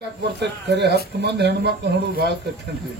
ಬರ್ತೈತಿ ಖರೆ 10 ಮಂದಿ ಹೆಣ್ಮಕ್ಳು ನೋಡುದು ಬಾಳ ಕಟ್ಟಂತೀವಿ.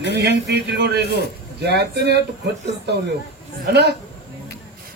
ನಿಮ್ಗೆ ಹೆಂಗ್ ತಿಳಿತ್ರಿ ನೋಡ್ರಿ ಇದು ಜಾತಿನೇ ಅಷ್ಟು ಕೊಟ್ಟಿರ್ತಾವ್ರಿ ಅವು. ಅಲ್ಲ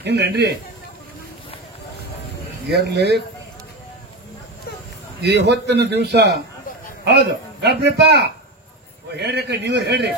ಹಿಂಗನ್ರಿ ಇರ್ಲಿ ಈ ಹೊತ್ತಿನ ದಿವಸ ಹೌದು ಗಬ್ರಿಪ್ಪ ಹೇಳ್ರಿ ನೀವ್ ಹೇಳ್ರಿ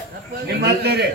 ನಿಮ್ ಮಾತೇರಿ.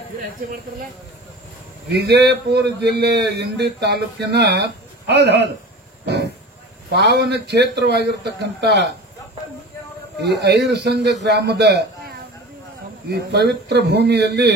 ವಿಜಯಪುರ ಜಿಲ್ಲೆ ಇಂಡಿ ತಾಲೂಕಿನ ಹೌದು ಹೌದು ಪಾವನ ಕ್ಷೇತ್ರವಾಗಿರ್ತಕ್ಕಂಥ ಈ ಐರಸಂಗ ಗ್ರಾಮದ ಈ ಪವಿತ್ರ ಭೂಮಿಯಲ್ಲಿ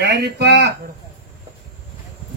ಯಾರಿಪ್ಪ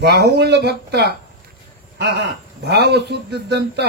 ಬಾಹುಳ್ಳ ಭಕ್ತ ಹಾ ಹಾ ಭಾವ ಸುದ್ದಿದ್ದಂತ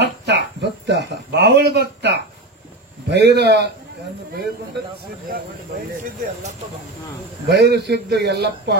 ಭಕ್ತ ಭಕ್ತ ಬಾಹುಳ ಭಕ್ತ ಭೈರಸಿದ್ಧ ಯಲ್ಲಪ್ಪ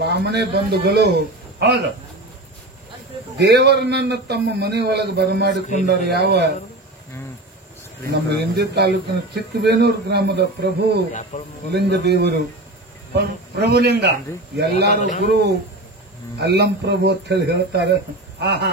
ಬಾಮಣೆ ಬಂಧುಗಳು ಹೌದು ದೇವರನ್ನ ತಮ್ಮ ಮನೆಯೊಳಗೆ ಬರಮಾಡಿಕೊಂಡರು. ಯಾವ ನಮ್ಮ ಇಂಡಿ ತಾಲೂಕಿನ ಚಿಕ್ಕಬೇನೂರು ಗ್ರಾಮದ ಪ್ರಭು ಲಿಂಗ ದೇವರು ಪ್ರಭುಲಿಂಗ ಎಲ್ಲಾರು ಗುರು ಅಲ್ಲಂ ಪ್ರಭು ಅಂತ ಹೇಳಿ ಹೇಳ್ತಾರೆ. ಹಾ ಹಾ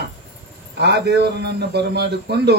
ಆ ದೇವರನ್ನ ಬರಮಾಡಿಕೊಂಡು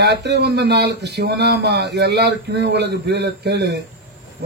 ರಾತ್ರಿ ಒಂದು 4 ಶಿವನಾಮ ಎಲ್ಲಾರ ಕಿವಿ ಒಳಗೆ ಬೀಳತ್ತೇಳಿ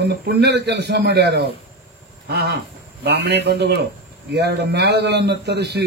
ಒಂದು ಪುಣ್ಯದ ಕೆಲಸ ಮಾಡ್ಯಾರ ಅವರು. ಹಾ ಹಾ ಬಾಮಣಿ ಬಂಧುಗಳು 2 ಮೇಳಗಳನ್ನು ತರಿಸಿ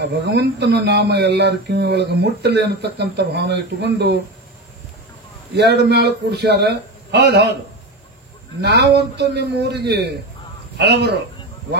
ಆ ಭಗವಂತನ ನಾಮ ಎಲ್ಲಾರ ಕಿವಿ ಒಳಗೆ ಮುಟ್ಟಲಿ ಅನ್ನತಕ್ಕಂಥ ಭಾವನೆ ಇಟ್ಟುಕೊಂಡು 2 ಮೇಳ ಕೂಡ್ಸ್ಯಾರ. ಹೌದು ಹೌದು ನಾವಂತೂ ನಿಮ್ಮ ಊರಿಗೆ ಹಳಬರು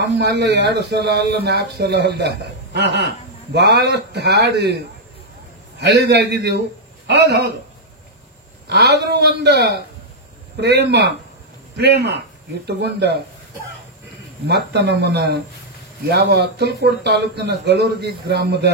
ಒಮ್ಮ ಅಲ್ಲ 2 ಸಲ ಅಲ್ಲ 4 ಸಲ ಅಲ್ಲ ಹಾ ಹಾ ಬಹಳಷ್ಟು ಹಾಡಿ ಹಳಿದಾಗಿದ್ದೆವು. ಹೌದು ಹೌದು ಆದ್ರೂ ಒಂದು ಪ್ರೇಮ ಪ್ರೇಮ ಇಟ್ಟುಕೊಂಡ ಮತ್ತ ನಮ್ಮನ್ನ ಯಾವ ಅಕ್ಕಲಕೋಟ್ ತಾಲೂಕಿನ ಗಳೂರ್ಗಿ ಗ್ರಾಮದ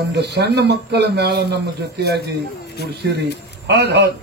ಒಂದು ಸಣ್ಣ ಮಕ್ಕಳ ಮೇಳ ನಮ್ಮ ಜೊತೆಯಾಗಿ ಕೂಡಿಸಿರಿ. ಹೌದು ಹೌದು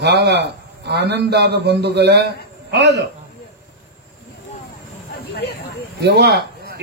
ಬಹಳ ಆನಂದಾದ ಬಂಧುಗಳೇ. ಹೌದು ಯವ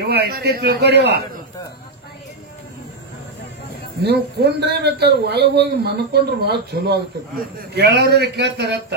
ಇವ ಇಷ್ಟೇ ತಿಳ್ಕೊರಿವ ನೀವು ಕೊಂಡ್ರೆ ಬೇಕಾದ್ರೆ ಒಳಗೆ ಹೋಗಿ ಮನ್ಕೊಂಡ್ರೆ ಬಹಳ ಚಲೋ ಆಗ್ತೈತಿ. ಕೇಳೋರು ಕೇಳ್ತಾರತ್ತ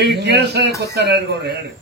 ಇಲ್ಲಿ ಕೇಳಿಸ್ತಾರ ಕೂತಾರ ಹೇಳ್ರಿ ಹೇಳ್ರಿ.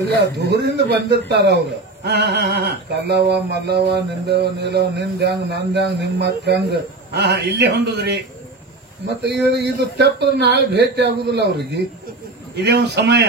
ಇಲ್ಲ ದೂರಿಂದ ಬಂದಿರ್ತಾರ ಅವ್ರು. ಹಾ ಹಾ ಹಾ ಹಾ ಕಲ್ಲವ ಮಲ್ಲವ ನಿಂದವ ನೀಲವ ನಿಂದ್ಯಾಂಗ್ ನಂದ್ಯಾಂಗ್ ನಿಮ್ ಮತ್ತಂಗ ಹಾ ಹಾ ಇಲ್ಲೇ ಹೊಂಡುದ್ರಿ. ಮತ್ತೆ ಇದು ತೆಪ್ಪದ್ರೆ ನಾಳೆ ಭೇಟಿ ಆಗುದಿಲ್ಲ ಅವ್ರಿಗೆ. ಇದೇ ಒಂದು ಸಮಯ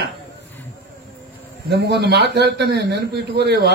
ನಿಮಗೊಂದು ಮಾತು ಹೇಳ್ತೇನೆ, ನೆನಪು ಇಟ್ಕೋರಿವ.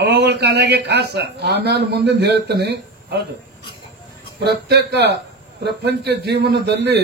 ಅವಾಗಳ ಕಾಲಾಗೆ ಖಾಸ. ಆಮೇಲೆ ಮುಂದಿನ ಹೇಳ್ತೇನೆ. ಹೌದು ಪ್ರತ್ಯೇಕ ಪ್ರಪಂಚ ಜೀವನದಲ್ಲಿ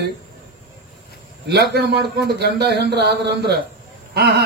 ಲಗ್ನ ಮಾಡ್ಕೊಂಡು ಗಂಡ ಹೆಂಡ್ರ ಆದ್ರಂದ್ರ ಹಾ ಹಾ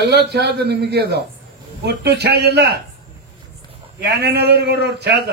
ಎಲ್ಲ ಛಾದ ನಿಮಗೆ ಅದಾವ. ಒಟ್ಟು ಛಾಜ್ ಇಲ್ಲ ಏನೇನಾದ್ರು ಅವ್ರ ಛಾಜ.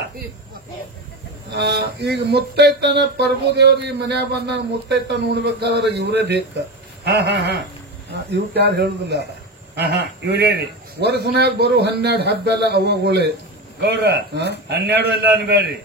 ಈಗ ಮುತ್ತೈತನ ಪ್ರಭುದೇವ್ರ ಈ ಮನ್ಯಾಗ ಬಂದಾಗ ಮುತ್ತೈತನ ಉಣ್ಬೇಕಾದ್ರೆ ಇವರೇ ಬೇಕು. ಹಾ ಹಾ ಹಾ ಇವಕ್ಕೆ ಯಾರು ಹೇಳುದಿಲ್ಲ. ಹಾ ಹಾ ಇವರೇ ರೀ ವರ್ಷನಾಗ ಬರೋ 12 ಹಬ್ಬೆಲ್ಲ ಅವಗಳೇ ಗೌಡ್ರ 12 ಎಲ್ಲ ಅನ್ಬೇಡ್ರಿ.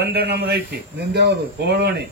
ಒಂದ್ರ ನಮ್ದೈತಿ ನಿಂದೇವರು ಓಡೋಣಿ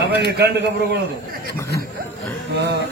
ಆಮೇಲೆ ಗಂಡು ಗೊಬ್ಬರಗಳದು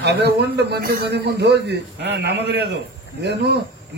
ಅದೇ ಉಂಡು ಮಂದಿ ಮನೆ ಮುಂದೆ ಹೋಗಿ ಹಾ ನಮದ್ರಿ ಅದು ಏನು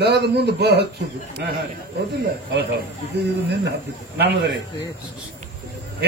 ಲದ ಮುಂದೆ ಹಚ್ಚುದು. ಹಾ ಹಾ ಹೌದಿಲ್ಲ? ಹೌದು ಹೌದು ಇದು ನಿನ್ನ ಹಬ್ಬಿದ್ದು ನಮದ್ರಿ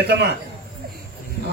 ಏತಮ್ಮ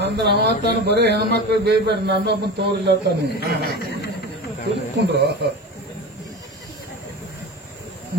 ಅಂದ್ರೆ ಅವ ತಾನು ಬರೀ ಹೆಣ್ಮಕ್ಳಿಗೆ ಬೇಯ್ಬೇಡ್ರಿ ನನ್ನೊಬ್ಬನ್ ತೋರಿಲ್ಲ ತಾನು ತಿಳ್ಕೊಂಡ್ರ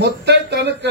ಮುತ್ತೈತನಕ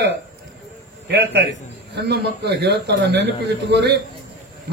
ಹೇಳ್ತಾರೆ ಹೆಣ್ಣು ಮಕ್ಕಳು ಹೇಳ್ತಾರ. ನೆನಪಿಗೆ ಇಟ್ಕೋರಿ.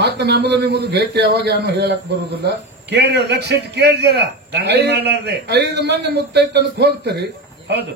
ಮತ್ತೆ ನಮ್ಮದು ನಿಮ್ಮದು ಭೇಟಿ ಯಾವಾಗ ಏನೋ ಹೇಳಕ್ ಬರುದಿಲ್ಲ. ಕೇಳಿ ಲಕ್ಷ ಇಟ್ಟು ಕೇಳಿ ಜರ ದಂಗೆ ಮಾಡ್ಲಾರ್ದೆ. 5 ಮಂದಿ ಮುತ್ತೈತನಕ್ ಹೋಗ್ತಾರಿ. ಹೌದು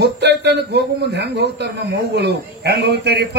ಮುತ್ತೈತನಕ್ ಹೋಗೋ ಮುಂದೆ ಹೆಂಗ್ ಹೋಗ್ತಾರ ನಮ್ಮ ಮೌಗಳು? ಹೆಂಗ್ ಹೋಗ್ತಾರಿಪ್ಪ?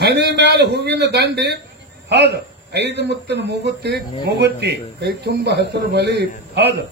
ಹನಿ ಮ್ಯಾಲ ಹೂವಿನ ದಂಡಿ, ಹೌದು 5 ಮುತ್ತನ ಮೂಗುತ್ತಿ, ಮುಗುತ್ತಿ, ಕೈ ತುಂಬ ಹಸಿರು ಬಳಿ, ಹೌದು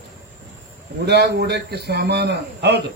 ಉಡ್ಯಾಗ ಉಡಕ್ಕೆ ಸಾಮಾನ, ಹೌದು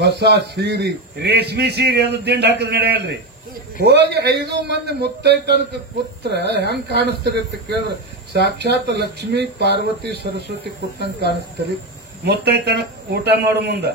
ಹೊಸ ಸೀರಿ, ರೇಷ್ಮೆ ಸೀರೆ ಅದು ದಿಂಡ್ ಹಾಕಿದ್ ನಡೆಯಲ್ರಿ. ಹೋಗಿ 5 ಮಂದಿ ಮುತ್ತೈತನಕ ಕೂತ್ರ ಹೆಂಗ್ ಕಾಣಿಸ್ತೀರಿ ಅಂತ ಕೇಳಿದ್ರೆ ಸಾಕ್ಷಾತ್ ಲಕ್ಷ್ಮೀ ಪಾರ್ವತಿ ಸರಸ್ವತಿ ಕೂತಂಗ್ ಕಾಣಿಸ್ತೀರಿ. ಮುತ್ತೈತನ ಊಟ ಮಾಡೋ ಮುಂದ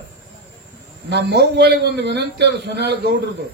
ನಮ್ಮ ಮೌಗಳಿಗೆ ಒಂದು ವಿನಂತಿ ಅದು ಸೊನ್ಯಾಳ ಗೌಡ್ರದು.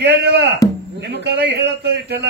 ಕೇಳ್ರವ ನಿಮ್ ಕಾಲ ಹೇಳತ್ತ ಇಷ್ಟೆಲ್ಲ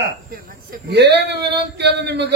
ಏನು ವಿನಂತಿ ಅದು ನಿಮಗ?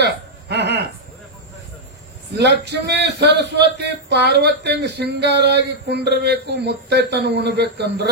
ಹಾ ಹಾ ಲಕ್ಷ್ಮೀ ಸರಸ್ವತಿ ಪಾರ್ವತಿಯಂಗ್ ಸಿಂಗಾರಾಗಿ ಕುಂಡ್ರಬೇಕು, ಮುತ್ತೈತನ ಉಣ್ಬೇಕಂದ್ರ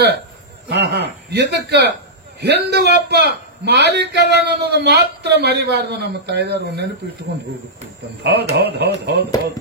ಹಾ ಹಾ ಇದಕ್ಕ ಹಿಂದೆ ಒಬ್ಬ ಮಾಲೀಕದ ಅನ್ನೋದು ಮಾತ್ರ ಮರಿಬಾರ್ದು. ನಮ್ಮ ತಾಯಿದಾರು ನೆನಪು ಇಟ್ಕೊಂಡು ಹೋಗ್ಬೇಕು. ಹೌದು ಹೌದು ಹೌದು ಹೌದು ಹೌದು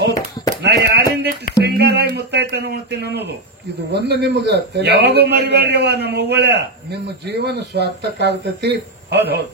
ಹೌದು ನಾ ಯಾರಿಂದ ಶೃಂಗಾರಾಗಿ ಮುತ್ತಾಯ್ತಾನ ಉಣ್ತೀನಿ ಅನ್ನೋದು ಇದು ಒಂದು ನಿಮಗ ಯಾವಾಗೂ ಮರಿಬೇಡ್ರಿವ ನಮ್ಮ ಅವ್ವಳ ನಿಮ್ಮ ಜೀವನ ಸ್ವಾರ್ಥಕ್ಕಾಗ್ತತಿ. ಹೌದ್ ಹೌದು.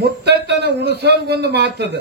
ಮುತ್ತೈತನ ಉಣಸೋರ್ಗೊಂದು ಮಾತದ.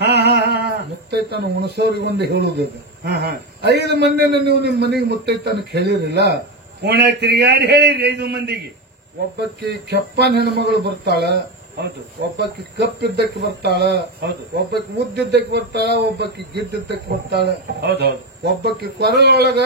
ಹಾ ಹಾ ಹಾ ಮುತ್ತೈತನ ಉಣಸೋರಿಗೊಂದು ಹೇಳುದದ. ಹಾ ಹಾ 5 ಮಂದಿನ ನೀವು ನಿಮ್ಮ ಮನೆಗೆ ಮುತ್ತೈತನಕ್ಕೆ ಹೇಳಿರಿಲ್ಲ. ಪುಣ್ಯ ತಿರುಗಾಡಿ ಹೇಳಿರಿ 5 ಮಂದಿಗೆ. ಒಬ್ಬಕ್ಕೆ ಕೆಪ್ಪನ್ ಹೆಣ್ಮಗಳು ಬರ್ತಾಳ, ಹೌದು. ಒಬ್ಬಕ್ಕೆ ಕಪ್ಪಿದ್ದಕ್ಕೆ ಬರ್ತಾಳ, ಹೌದು. ಒಬ್ಬಕ್ಕೆ ಉದ್ದಿದ್ದಕ್ಕೆ ಬರ್ತಾಳ, ಒಬ್ಬಕ್ಕೆ ಗಿದ್ದಿದ್ದಕ್ಕೆ ಬರ್ತಾಳ, ಹೌದು ಹೌದು. ಒಬ್ಬಕ್ಕೆ ಕೊರಳೊಳಗ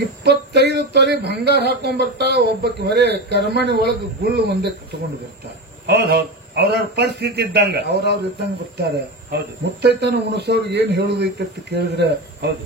25 ತೊಲೆ ಬಂಗಾರ ಹಾಕೊಂಡ್ ಬರ್ತಾಳ, ಒಬ್ಬಕ್ಕೆ ಹೊರೆ ಕರ್ಮಣಿ ಒಳಗೆ ಗುಳ್ಳು ಒಂದೇ ಕಟ್ಕೊಂಡು ಬರ್ತಾಳ. ಹೌದು ಹೌದು. ಅವ್ರವ್ರ ಪರಿಸ್ಥಿತಿ ಇದ್ದಂಗ ಅವ್ರವ್ರ ಇದ್ದಂಗ ಬರ್ತಾರೆ. ಹೌದು. ಮುತ್ತೈತನ ಉಣಸೋರ್ಗೆ ಏನ್ ಹೇಳುದೈತೆ ಅಂತ ಕೇಳಿದ್ರೆ, ಹೌದು.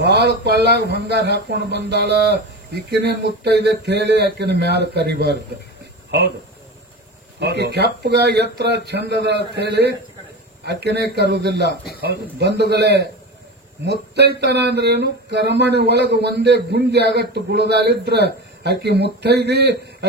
ಬಾಳ ಕೊಳ್ಳಾಗ ಬಂಗಾರ ಹಾಕೊಂಡು ಬಂದಾಳ, ಈಕಿನೇ ಮುತ್ತೈದೆ ಅಂತ ಹೇಳಿ ಆಕಿನ ಮ್ಯಾಲ ಕರಿಬಾರ್ದು. ಹೌದು. ಈಕೆ ಕೆಪ್ಪಗ ಎತ್ತರ ಚಂದದ ಅಂತ ಹೇಳಿ ಆಕಿನೇ ಕರುವುದಿಲ್ಲ. ಬಂಧುಗಳೇ, ಮುತ್ತೈತನ ಅಂದ್ರೇನು? ಕರಮಣಿ ಒಳಗ ಒಂದೇ ಗುಂಜಿ ಆಗಟ್ಟು ಗುಳದಾಲಿದ್ರ ಆಕಿ ಮುತ್ತೈದಿ.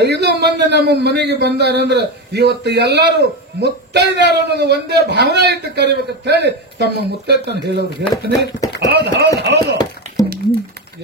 5 ಮಂದಿ ನಮ್ಮ ಮನೆಗೆ ಬಂದಾರಂದ್ರ ಇವತ್ತು ಎಲ್ಲರೂ ಮುತ್ತೈದಾರ ಅನ್ನೋದು ಒಂದೇ ಭಾವನೆ ಇಟ್ಟು ಕರಿಬೇಕಂತ ಹೇಳಿ ತಮ್ಮ ಮುತ್ತೈತನ ಹೇಳೋರು ಹೇಳ್ತೀನಿ. ಹೌದು ಹೌದು ಹೌದು.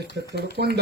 ಎಷ್ಟು ತಿಳ್ಕೊಂಡ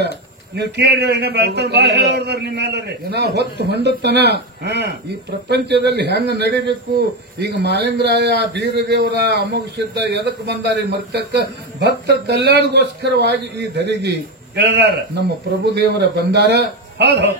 ನೀವು ಕೇಳಿದ್ರೆ ಬೆಳ್ಕೊಂಡು ಬಾಳ ಹೇಳೋರ್ದಾರ ನಿಮ್ಮೆಲ್ಲರೇ. ಏನ ಹೊತ್ತು ಹೊಂಡತನ ಈ ಪ್ರಪಂಚದಲ್ಲಿ ಹೆಂಗ ನಡಿಬೇಕು. ಈಗ ಮಾಳಿಂಗರಾಯ, ಬೀರದೇವರ, ಅಮೋಘ ಸಿದ್ಧ ಎದಕ್ ಬಂದಾರ? ಮರ್ತಕ್ಕ ಭಕ್ತ ಕಲ್ಯಾಣಗೋಸ್ಕರವಾಗಿ ಈ ಧರಿಗೆ ಹೇಳಿದಾರ ನಮ್ಮ ಪ್ರಭುದೇವರ ಬಂದಾರ. ಹೌದು ಹೌದು.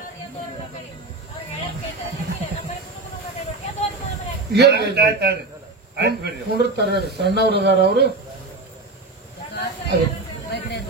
ಕುಂಡಿರ್ತಾರೆ, ಸಣ್ಣವ್ರದಾರ ಅವರು.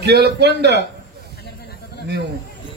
ಕೇಳ್ಕೊಂಡ ನೀವು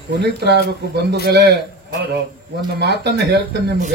ಪುನೀತರಾಗಬೇಕು. ಬಂಧುಗಳೇ, ಹೌದು. ಒಂದು ಮಾತನ್ನ ಹೇಳ್ತೇನೆ ನಿಮ್ಗ.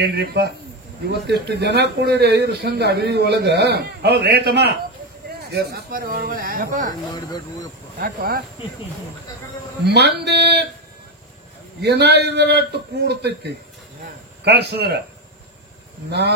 ಏನ್ರಿಪ್ಪ? ಇವತ್ತಿಷ್ಟು ಜನ ಕೂಡಿರಿ 5 ಸಂಘ ಅಡವಿ ಒಳಗ. ಹೌದು. ತಮ್ಮ ಮಂದಿ ಏನ ಇದರಟ್ಟು ಕೂಡ್ತೈತಿ. ಕಳ್ಸಿದ್ರ ನಾ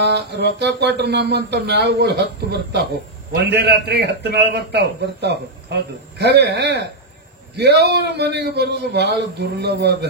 ರೊಕ್ಕ ಕೊಟ್ರ ನಮ್ಮಂತ ಮ್ಯಾಳ್ಗಳು 10 ಬರ್ತಾವ. ಒಂದೇ ರಾತ್ರಿಗೆ 10 ಮೇಳ ಬರ್ತಾವ. ಹೌದು. ಖರೆ ದೇವರ ಮನೆಗೆ ಬರೋದು ಬಹಳ ದುರ್ಲಭದ.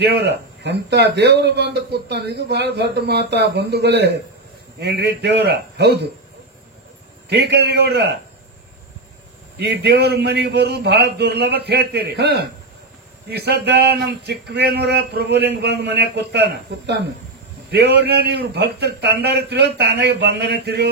ದೇವರ ಅಂತ ದೇವರು ಬಂದು ಕೂತಾನ. ಇದು ಬಹಳ ದೊಡ್ಡ ಮಾತಾ ಬಂಧುಗಳೇ. ಏನ್ರಿ ದೇವರ? ಹೌದು. ಟೀಕರಿ ಗೌಡ್ರ, ಈ ದೇವರ ಮನೆಗೆ ಬರೋದು ಬಹಳ ದುರ್ಲಭ ಅಂತ ಹೇಳ್ತೀರಿ. ಈ ಸದ್ದ ನಮ್ ಚಿಕ್ಕವೇನೂರ ಪ್ರಭುಲಿಂಗ ಬಂದ್ ಮನ್ಯಾಗ ಕೂತಾನ. ದೇವ್ರನ್ನ ಇವ್ರ ಭಕ್ತರು ತಂದಾರ ತಿರೋ ತಾನಾಗೆ ಬಂದನ ತಿರೋ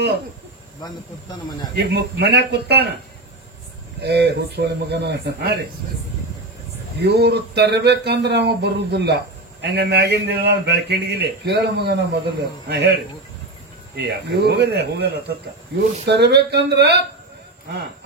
ಈಗ ಮನ್ಯಾಗ ಕೂತಾನ. ಹುಚ್ಚೋಳಿ ಮಗನ, ಹಾ ರೀ. ಇವ್ರು ತರಬೇಕಂದ್ರ ಅವ ಬರುದಿಲ್ಲ. ಹಂಗ ಮ್ಯಾಗಿಂದ ಬೆಳಕಿಂಡಿಗಿಲಿ ಕೇಳ ಮಗನ ಮೊದಲು. ಹೇಳಿ. ಹೋಗಲ್ಲ ತತ್ತ. ಇವ್ರು ತರಬೇಕಂದ್ರ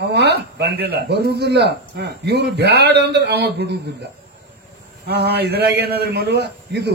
ಅವ ಬಂದಿಲ್ಲ, ಬರುದಿಲ್ಲ. ಇವ್ರು ಬ್ಯಾಡ ಅಂದ್ರ ಅವ ಬಿಡುದಿಲ್ಲ. ಇದ್ರಾಗ ಏನಾದ್ರಿ ಮನುವ? ಇದು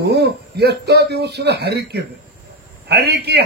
ಎಷ್ಟೋ ದಿವಸದ ಹರಿಕೆ.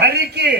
ಹರಿಕೆ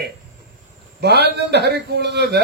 ಬಹಳ ದಿನದ ಹರಿಕೆ ಉಳಿದದ.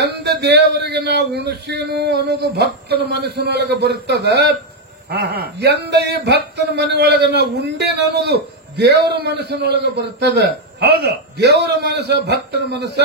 ಎಂದ ದೇವರಿಗೆ ನಾವು ಉಣಿಸೀನು ಅನ್ನೋದು ಭಕ್ತನ ಮನಸ್ಸಿನೊಳಗೆ ಬರುತ್ತದ. ಎಂದ ಈ ಭಕ್ತನ ಮನೆಯೊಳಗೆ ನಾವು ಉಂಡೇನು ಅನ್ನೋದು ದೇವರ ಮನಸ್ಸಿನೊಳಗೆ ಬರುತ್ತದ. ಹೌದು. ದೇವರ ಮನಸ್ಸ, ಭಕ್ತನ ಮನಸ್ಸ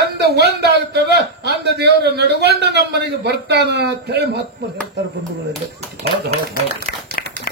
ಎಂದ ಒಂದಾಗ್ತದ ಅಂದ ದೇವರ ನಡುಗೊಂಡು ನಮ್ಮ ಮನೆಗೆ ಬರ್ತಾನ ಅಂತ ಹೇಳಿ ಮಹಾತ್ಮರು ಹೇಳ್ತಾರೆ ಬಂಧುಗಳೆಲ್ಲ. ಹೌದು ಹೌದು ಹೌದು.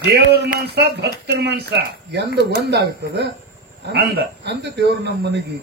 ದೇವರ ಮನಸ್ಸ, ಭಕ್ತರ ಮನಸ್ಸ ಎಂದ ಒಂದಾಗ್ತದ ಅಂದ ದೇವರು ನಮ್ಮ ಮನೆಗೆ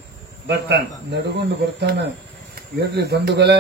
ಬರ್ತಾನ, ನಡುಗೊಂಡು ಬರ್ತಾನ. ಇರ್ಲಿ ಬಂಧುಗಳೇ,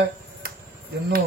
ಇನ್ನು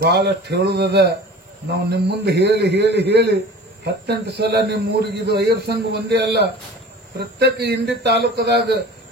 ಬಹಳಷ್ಟು ಹೇಳುದದ. ನಾವು ನಿಮ್ ಮುಂದೆ ಹೇಳಿ ಹೇಳಿ ಹೇಳಿ 18 ಸಲ ನಿಮ್ಮ ಊರಿಗೆ ಇದು ಐಯರ್ ಸಂಘ ಒಂದೇ ಅಲ್ಲ, ಪ್ರತ್ಯೇಕ ಇಂಡಿ ತಾಲೂಕದಾಗ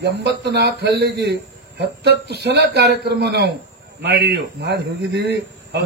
84 ಹಳ್ಳಿಗೆ 10 ಸಲ ಕಾರ್ಯಕ್ರಮ ನಾವು ಮಾಡಿ ಹೋಗಿದ್ದೀವಿ.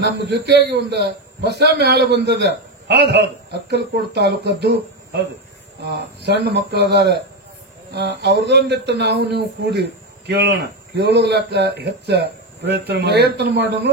ನಮ್ಮ ಜೊತೆಗೆ ಒಂದು ಹೊಸ ಮೇಳ ಬಂದದ. ಹೌದು ಹೌದು. ಅಕ್ಕಲಕೋಟ್ ತಾಲೂಕದ್ದು. ಹೌದು. ಸಣ್ಣ ಮಕ್ಕಳದಾರ, ಅವ್ರದೊಂದಿಟ್ಟು ನಾವು ನೀವು ಕೂಡಿ ಕೇಳೋಗ್ಲಕ್ಕ ಹೆಚ್ಚ ಪ್ರಯತ್ನ ಮಾಡೋಣ.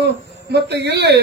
ಮತ್ತೆ ಇಲ್ಲಿ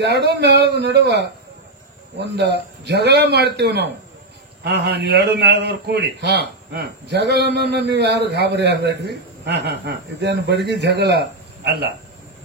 2 ಮೇಳದ ನಡುವ ಒಂದ ಜಗಳ ಮಾಡ್ತೀವಿ ನಾವು. ನೀವು 2 ಮೇಳದವ್ರು ಕೂಡಿ. ಜಗಳನ್ನ ನೀವು ಯಾರು ಗಾಬರಿ ಆಗ್ಬೇಡ್ರಿ. ಇದೇನು ಬಡಗಿ ಜಗಳ ಅಲ್ಲ,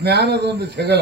ಜ್ಞಾನದ ಒಂದು ಜಗಳ.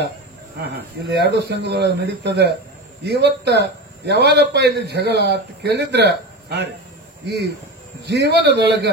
ಇಲ್ಲಿ 2 ಸಂಘದೊಳಗೆ ನಡೀತದೆ. ಇವತ್ತ ಯಾವಾಗಪ್ಪ ಇಲ್ಲಿ ಜಗಳ ಅಂತ ಕೇಳಿದ್ರ, ಈ ಜೀವನದೊಳಗ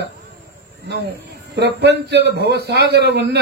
ನಾವು ಪ್ರಪಂಚದ ಭವಸಾಗರವನ್ನ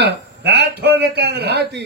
ದಾಟಿ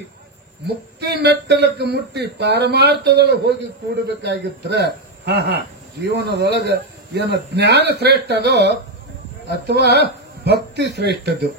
ಮುಕ್ತಿ ಮೆಟ್ಟಲಕ್ಕೆ ಮುಟ್ಟಿ ಪಾರಮಾರ್ಥದೊಳಗೆ ಹೋಗಿ ಕೂಡಬೇಕಾಗಿದ್ರ ಜೀವನದೊಳಗ ಏನ ಜ್ಞಾನ ಶ್ರೇಷ್ಠ ಅದೋ ಅಥವಾ ಭಕ್ತಿ ಶ್ರೇಷ್ಠದ್ದು?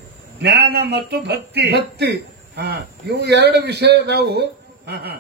ಜ್ಞಾನ ಮತ್ತು ಭಕ್ತಿ. ಭಕ್ತಿ ಹಾ ಇವು ಎರಡು ವಿಷಯ ನಾವು ಹಾ ಹಾ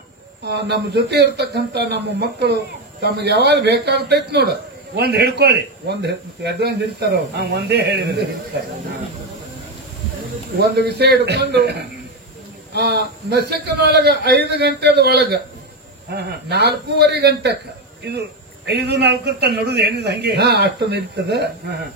ನಮ್ಮ ಜೊತೆ ಇರ್ತಕ್ಕಂಥ ನಮ್ಮ ಮಕ್ಕಳು ತಮಗೆ ಯಾವಾಗ ಬೇಕಾಗ್ತೈತ್ ನೋಡ ಒಂದ್ ಹಿಡ್ಕೊಳ್ಳಿ. ಒಂದು ಅಡ್ವಾನ್ಸ್ ಹೇಳ್ತಾರ ಅವ್ರು. ಹಾ, ಒಂದೇ ಹೇಳಿದ್ರೆ ಒಂದು ವಿಷಯ ಹಿಡ್ಕೊಂಡು ನಸಿಕನೊಳಗ 5 ಗಂಟೆದ ಒಳಗ 4:30 ಗಂಟೆಕ ಇದು 5-4 ತನ ನಡುದು ಏನಿದೆ ಹಂಗೆ. ಅಷ್ಟು ನಡೀತದ. ಹಾ, ಹಾ.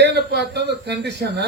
ಏನಪ್ಪಾ ಅಂತಂದ್ರೆ ಕಂಡೀಷನ್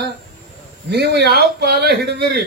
ನೀವು ಯಾವ ಪಾಲ ಹಿಡಿದಿರಿ,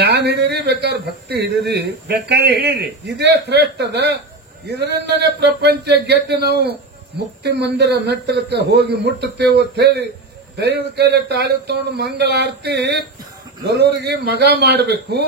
ನಾನ್ ಹಿಡೀರಿ ಬೇಕಾದ್ರೆ ಭಕ್ತಿ ಹಿಡೀರಿ, ಬೇಕಾದ್ರೆ ಹೇಳಿರಿ. ಇದೇ ಶ್ರೇಷ್ಠದ. ಇದರಿಂದನೇ ಪ್ರಪಂಚ ಗೆದ್ದು ನಾವು ಮುಕ್ತಿ ಮಂದಿರ ಮೆಟ್ಟಲಕ್ಕೆ ಹೋಗಿ ಮುಟ್ಟುತ್ತೇವೆ ಅಂತ ಹೇಳಿ ದೈವದ ಕೈಲಿ ತಾಳಿ ತಗೊಂಡು ಮಂಗಳಾರತಿ ಗಲೂರಿಗೆ ಮಗ ಮಾಡಬೇಕು.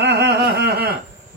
ಹಾ ಹಾ ಹಾ ಹಾ ಹಾ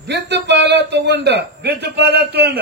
ಬಿದ್ದ ಪಾಲ ತಗೊಂಡ ಬಿದ್ದು ಪಾಲ ತಗೊಂಡ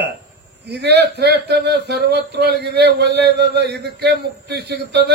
ಇದೇ ಶ್ರೇಷ್ಠದ, ಸರ್ವತ್ರೊಳಗಿದೆ, ಒಳ್ಳೆಯದ, ಇದಕ್ಕೆ ಮುಕ್ತಿ ಸಿಗುತ್ತದ,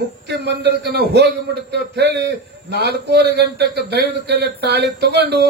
ಮುಕ್ತಿ ಮಂದಿರಕ್ಕೆ ನಾವು ಹೋಗಿ ಮುಡುತ್ತೇವೆ ಅಂತ ಹೇಳಿ 4:30 ಗಂಟೆಗೆ ದೈವದ ಕೈಲಿ ತಾಳಿ ತಗೊಂಡು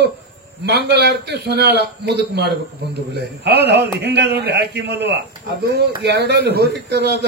ಮಂಗಳಾರತಿ ಸೊನಾಳ ಮುದುಕ್ ಮಾಡಬೇಕು ಬಂಧುಗಳೇ. ಹೌದ್ ಹೌದು, ಹಿಂಗ ನೋಡ್ರಿ ಹಾಕಿ ಮಲ್ವ. ಅದು ಎರಡಲ್ಲಿ ಹೋಲಿಕರಾದ.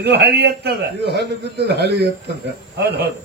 ಇದು ಹಳಿ ಎತ್ತದ, ಇದು ಹಳಿ ಬಿದ್ದದ, ಹಳಿ ಎತ್ತದ. ಹೌದು ಹೌದು.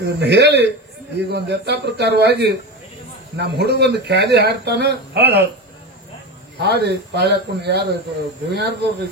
ಇದನ್ನ ಹೇಳಿ ಈಗ ಒಂದು ಯಥಾ ಪ್ರಕಾರವಾಗಿ ನಮ್ಮ ಹುಡುಗೊಂದು ಖ್ಯಾಲಿ ಹಾಡ್ತಾನ. ಹೌದು ಹೌದು. ಹಾಡಿ ಪಾಳ್ಯಕೊಂಡು ಯಾರು ಯಾರ್ದವ್ರು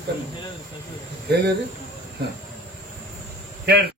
ಹೇಳಿರಿ. ಹೇಳ್ರಿ.